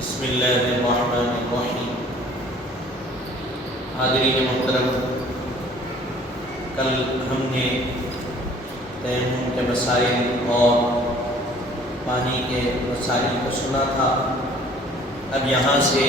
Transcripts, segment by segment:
بسم اللہ الرحمن الرحیم۔ حاضرین محترم، کل ہم نے تیمم کے مسائل اور پانی کے مسائل کو سنا تھا۔ اب یہاں سے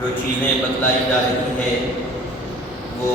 جو چیزیں بتلائی جا رہی ہے وہ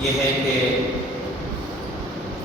یہ ہے کہ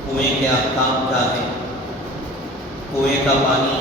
کنویں کے احکام کیا ہے۔ کنویں کا پانی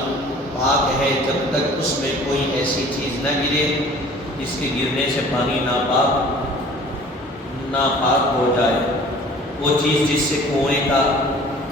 پاک ہے جب تک اس میں کوئی ایسی چیز نہ گرے جس کے گرنے سے پانی ناپاک ہو جائے۔ وہ چیز جس سے کنویں کا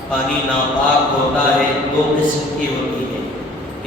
پانی ناپاک ہوتا ہے دو قسم کی ہوتی ہے۔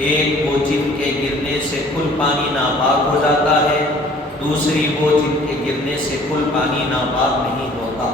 ایک وہ جن کے گرنے سے کل پانی ناپاک ہو جاتا ہے، دوسری وہ جن کے گرنے سے کل پانی ناپاک نہیں ہوتا۔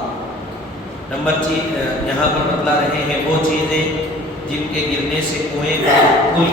نمبر چیز یہاں پر بتلا رہے ہیں وہ چیزیں جن کے گرنے سے کنویں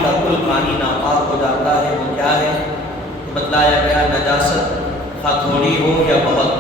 کا کل پانی ناپاک ہو جاتا ہے، وہ کیا ہے؟ بتلایا گیا نجاست خواہ تھوڑی ہو یا بہت،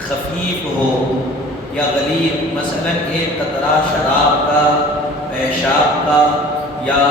خفیف ہو یا غلیظ، مثلا ایک قطرہ شراب کا، پیشاب کا یا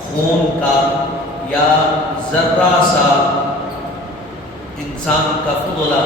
خون کا یا ذرہ سا انسان کا فضلہ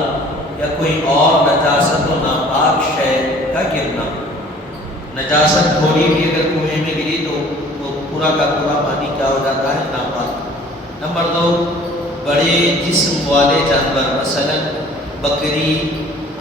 یا کوئی اور نجاست و ناپاک شے کا گرنا۔ نجاست تھوڑی بھی اگر کنویں میں گری تو پورا کا پورا پانی کیا ہو جاتا ہے؟ ناپاک۔ نمبر دو، بڑے جسم والے جانور، مثلا بکری،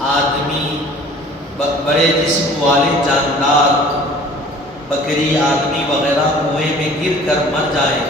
آدمی، بڑے جسم والے جاندار، بکری، آدمی وغیرہ کنویں میں گر کر مر جائیں،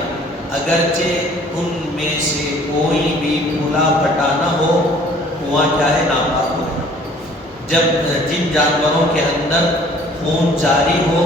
اگرچہ ان میں سے کوئی بھی پھولا پھٹا نہ ہو، کنواں کیا ہے؟ ناپاک ہو گیا۔ جب جن جانوروں کے اندر خون جاری ہو،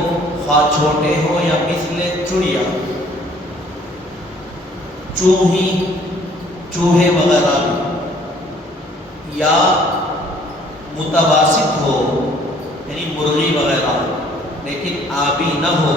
خواہ چھوٹے ہو یا مثل چڑیا، چوہے وغیرہ بھی، یا متواسط ہو یعنی مرغی وغیرہ، لیکن آبی نہ ہو،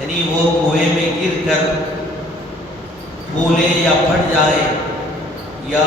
یعنی وہ کنویں میں گر کر پھولے یا پھٹ جائے یا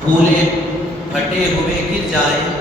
پھولے پھٹے ہوئے گر جائیں،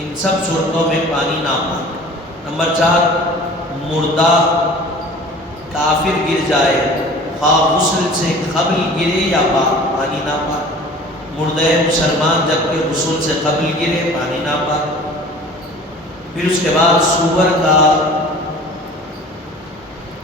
ان سب صورتوں میں پانی ناپاک۔ نمبر چار، مردہ کافر گر جائے، خواہ غسل سے قبل گرے یا بعد، پانی ناپاک۔ مردہ مسلمان جبکہ غسل سے قبل گرے، پانی ناپاک۔ پھر اس کے بعد سور کا،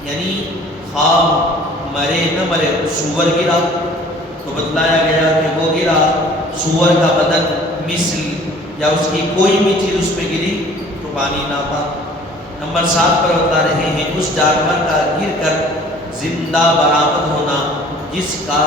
یعنی خواہ مرے نہ مرے، سور گرا تو بتلایا گیا کہ وہ گرا، سور کا بدن مثل یا اس کی کوئی بھی چیز اس پہ گری تو پانی ناپاک۔ نمبر 7 پر بتا رہے ہیں اس جانور کا گر کر زندہ برآمد ہونا جس کا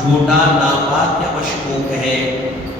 جھوٹا ناپاک یا مشکوک ہے،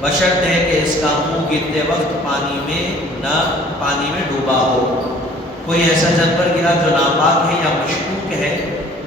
بشرط ہے کہ اس کا منہ گرتے وقت پانی میں ڈوبا ہو۔ کوئی ایسا جانور گرا جو ناپاک ہے یا مشکوک ہے،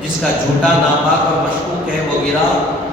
جس کا جھوٹا ناپاک اور مشکوک ہے، وہ گرا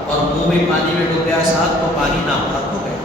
اور منہ بھی پانی میں ڈوب گیا ساتھ، تو پانی ناپاک ہو گیا۔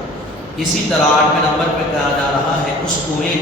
اسی طرح 8ویں نمبر پہ کہا جا رہا ہے اس کنویں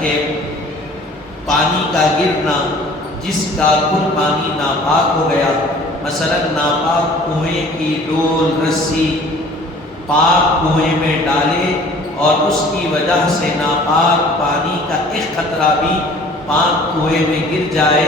کے پانی کا گرنا جس کا کل پانی ناپاک ہو گیا، مثلا ناپاک کنویں کی ڈول رسی پاک کنویں میں ڈالے اور اس کی وجہ سے ناپاک پانی کا ایک قطرہ بھی پاک کنویں میں گر جائے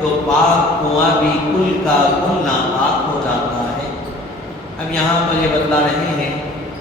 تو پاک کنواں بھی کل کا کل ناپاک ہو جاتا ہے۔ اب یہاں پر یہ بتلا رہے ہیں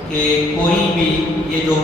کہ کوئی بھی یہ جو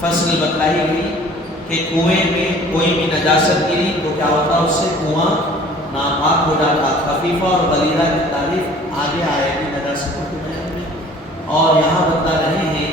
فصل بتلائی گئی کہ کنویں میں کوئی بھی نجاست گری تو کیا ہوتا، اس سے کنواں ناپاک ہو جاتا۔ خفیفہ اور غلیظہ کی تعریف آگے آئے گی نجاستوں کے بیان میں، اور یہاں بتا رہے ہیں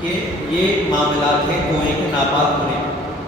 کہ یہ معاملات ہیں کنویں کے ناپاک ہونے۔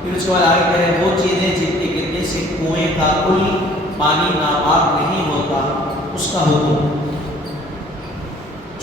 پھر اس کے بعد آگے کہہ رہے ہیں وہ چیزیں جن کے گرنے سے کنویں کا کل پانی ناپاک نہیں ہوتا، اس کا حکم۔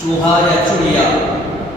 چوہا یا چڑیا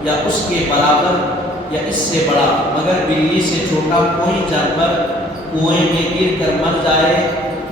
یا اس کے برابر یا اس سے بڑا مگر بلی سے چھوٹا کوئی جانور کنویں میں گر کر مر جائے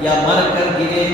یا مر کر گرے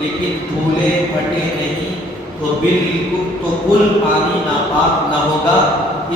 لیکن پھولے پھٹے نہیں تو بالکل تو کل پانی ناپاک نہ ہوگا۔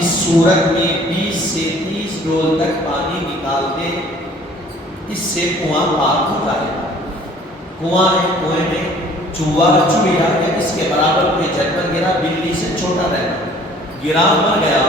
اس صورت میں 20 سے 30 ڈول تک پانی نکال دے، اس سے کنواں پاک ہو جائے گا۔ کنواں ہے، کنویں میں چوہا چڑیا یا اس کے برابر کوئی جانور گرا، بلی سے چھوٹا رہنا، گرا مر گیا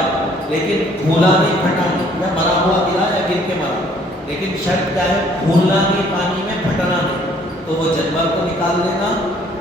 لیکن پھولا نہیں پھٹا نہیں، یا مرا ہوا گرا یا گر کے مرا، لیکن شرط کیا ہے؟ پھولنا نہیں پانی میں، پھٹنا نہیں۔ تو وہ جانور کو نکال لینا،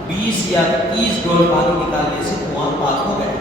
20 یا 30 ڈول پانی نکالنے سے کنواں پاک ہو گئے۔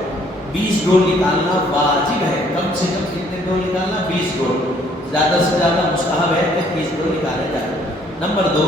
20 ڈول نکالنا واجب ہے، کم سے کم کتنے ڈول نکالنا؟ 20 ڈول، زیادہ سے زیادہ مستحب ہے کہ 30 ڈول نکالے جائے۔ نمبر 2،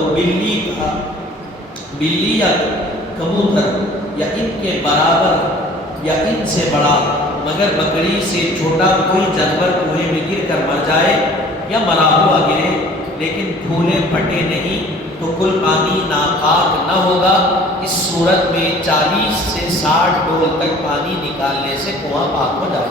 بلی یا کبوتر یا ان کے برابر یا ان سے بڑا مگر بکری سے چھوٹا کوئی جانور کنویں میں گر کر مر جائے یا مرا ہوا گرے لیکن پھولے پھٹے نہیں تو کل پانی ناپاک نہ ہوگا۔ اس صورت میں 40 سے 60 ڈول تک پانی نکالنے سے کنواں پاک ہو جائے۔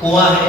کنواں ہے،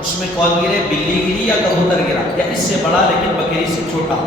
اس میں کون گرے؟ بلی گری یا کبوتر گرا یا اس سے بڑا لیکن بکری سے چھوٹا۔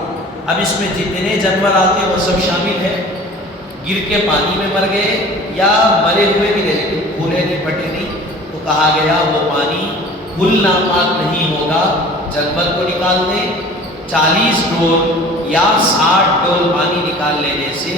اب اس میں جتنے جانور آتے ہیں وہ سب شامل ہیں، گر کے پانی میں مر گئے یا مرے ہوئے گرے لیکن پھولے نہیں پھٹے نہیں، تو کہا گیا وہ پانی کل ناپاک نہیں ہوگا، جانور کو نکال دیں۔ 40 ڈول یا 60 ڈول پانی نکال لینے سے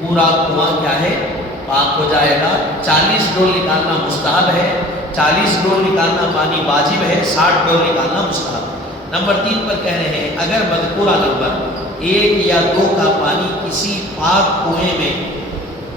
پورا کنواں کیا ہے؟ پاک ہو جائے گا۔ 40 ڈول نکالنا مستحب ہے، 40 ڈول نکالنا پانی واجب ہے، 60 ڈول نکالنا مستحب ہے۔ نمبر 3 پر کہہ رہے ہیں اگر مذکورہ نمبر 1 یا 2 کا پانی کسی پاک کنویں میں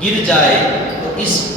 گر جائے تو اس کا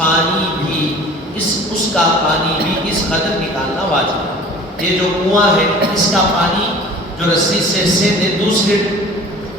پانی بھی اس قدر نکالنا واجب ہے۔ یہ جو کنواں ہے اس کا پانی جو رسی سے سیدھے دوسرے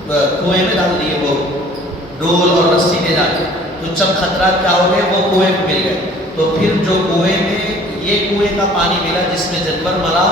کنویں میں ڈال دیے، وہ ڈول اور رسی لے جاتے تو جب خطرات کیا ہو گئے وہ کنویں میں مل گئے، تو پھر جو کنویں میں یہ کنویں کا پانی ملا جس میں جانور مرا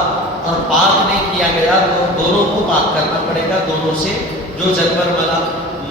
اور پاک نہیں کیا گیا تو دونوں کو پاک کرنا پڑے گا۔ دونوں سے جو جانور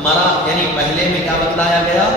مرا یعنی پہلے میں کیا بتلایا گیا؟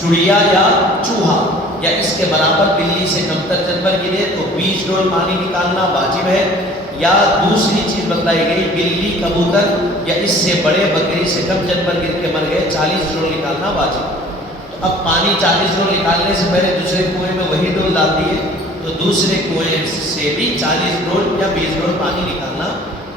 چڑیا یا چوہا یا اس کے برابر بلی سے کمتر جانور گرے تو 20 ڈول پانی نکالنا واجب ہے، یا دوسری چیز بتلائی گئی بلی کبوتر یا اس سے بڑے بکری سے کم جانور گر کے مر گئے 40 ڈول نکالنا واجب۔ تو اب پانی 40 ڈول نکالنے سے پہلے دوسرے کنویں میں وہی ڈول ڈال دیے تو دوسرے کنویں سے بھی 40 ڈول یا 20 ڈول پانی نکالنا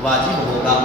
واجب ہوگا،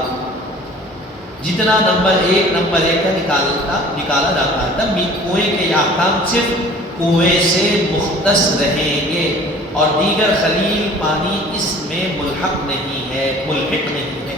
جتنا نمبر 1 کا نکالا جاتا ہے۔ تب بھی کنویں کے احکام صرف کنویں سے مختص رہیں گے اور دیگر خلیل پانی اس میں ملحق نہیں ہے۔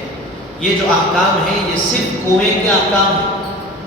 یہ جو احکام ہے یہ صرف کنویں کے احکام ہیں،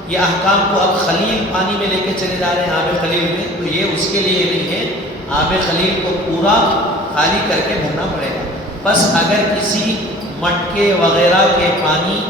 یہ احکام کو اب خلیل پانی میں لے کے چلے جا رہے ہیں آب خلیل میں، تو یہ اس کے لیے نہیں ہے، آب خلیل کو پورا خالی کر کے بھرنا پڑے گا۔ بس اگر کسی مٹکے وغیرہ کے پانی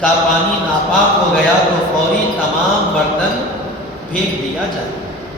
ناپاک ہو گیا تو فوری تمام برتن پھینک دیا جائے۔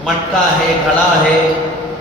مٹکا ہے، گھڑا ہے،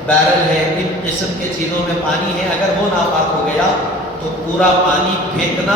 بیرل ہے، ان قسم کے چیزوں میں پانی ہے، اگر وہ ناپاک ہو گیا تو پورا پانی پھینکنا،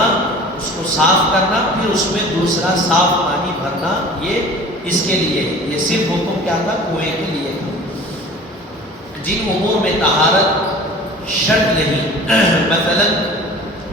اس کو صاف کرنا، پھر اس میں دوسرا صاف پانی بھرنا، یہ اس کے لیے ہے۔ یہ صرف حکم کیا تھا؟ کنویں کے لیے تھا۔ جن امور میں طہارت شرط نہیں، مثلا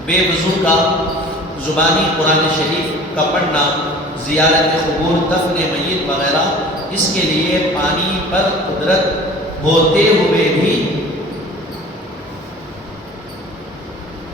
بے وضو کا زبانی قرآن شریف کا پڑھنا، زیارت قبور، دفن میت وغیرہ، اس کے لیے پانی پر قدرت ہوتے ہوئے بھی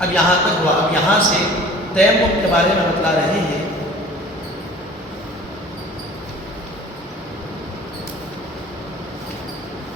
اب یہاں سے تیمم کے بارے میں بتلا رہے ہیں۔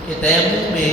کہ تیمم میں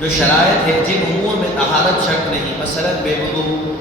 جو شرائط ہے، جن امور میں طہارت شرط نہیں، مثلا بے وضو،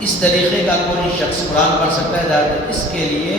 اس طریقے کا کوئی شخص قرآن پڑھ سکتا ہے زیادہ، اس کے لیے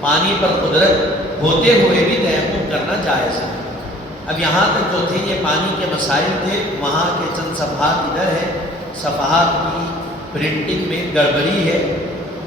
پانی پر قدرت ہوتے ہوئے بھی تیمم کرنا جائز ہے۔ اب یہاں تک جو تھے یہ پانی کے مسائل تھے، وہاں کے چند صفحات ادھر ہے، صفحات کی پرنٹنگ میں گڑبڑی ہے،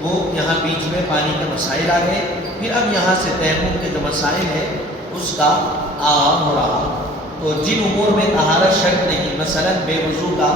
وہ یہاں بیچ میں پانی کے مسائل آ گئے۔ پھر اب یہاں سے تیمم کے جو مسائل ہے اس کا آغاز ہو رہا۔ تو جن امور میں طہارت شرط نہیں، مثلا بے وضو کا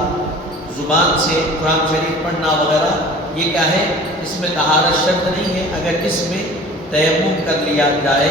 زبان سے قرآن شریف پڑھنا وغیرہ، یہ کیا ہے؟ اس میں طہارت شرط نہیں ہے، اگر اس میں تیمم کر لیا جائے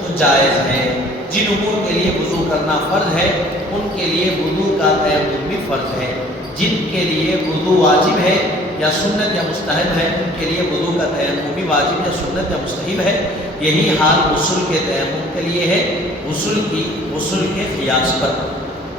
تو جائز ہے۔ جن امور کے لیے وضو کرنا فرض ہے ان کے لیے وضو کا تیمم بھی فرض ہے۔ جن کے لیے وضو واجب ہے یا سنت یا مستحب ہے ان کے لیے وضو کا تیمم بھی واجب یا سنت یا مستحب ہے۔ یہی حال غسل کے تیمم کے لیے ہے، غسل کے قیاس پر۔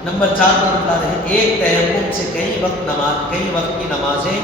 نمبر 4 پر بتا رہے ہیں، ایک تیمم سے کئی وقت کی نمازیں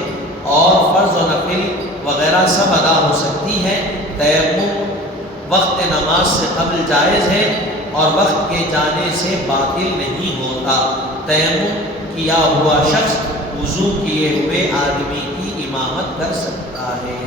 اور فرض و نفل وغیرہ سب ادا ہو سکتی ہیں۔ تیمم وقت نماز سے قبل جائز ہے اور وقت کے جانے سے باطل نہیں ہوتا۔ تیمم کیا ہوا شخص وضو کیے ہوئے آدمی کی امامت کر سکتا ہے۔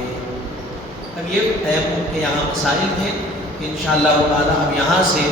اب یہ تیمم کے یہاں مسائل تھے، انشاءاللہ تعالی اب یہاں سے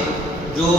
جو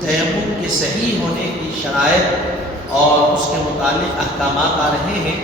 تیمم کے صحیح ہونے کی شرائط اور اس کے متعلق احکامات آ رہے ہیں،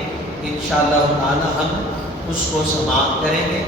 انشاءاللہ تعالی ہم اس کو سماعت کریں گے۔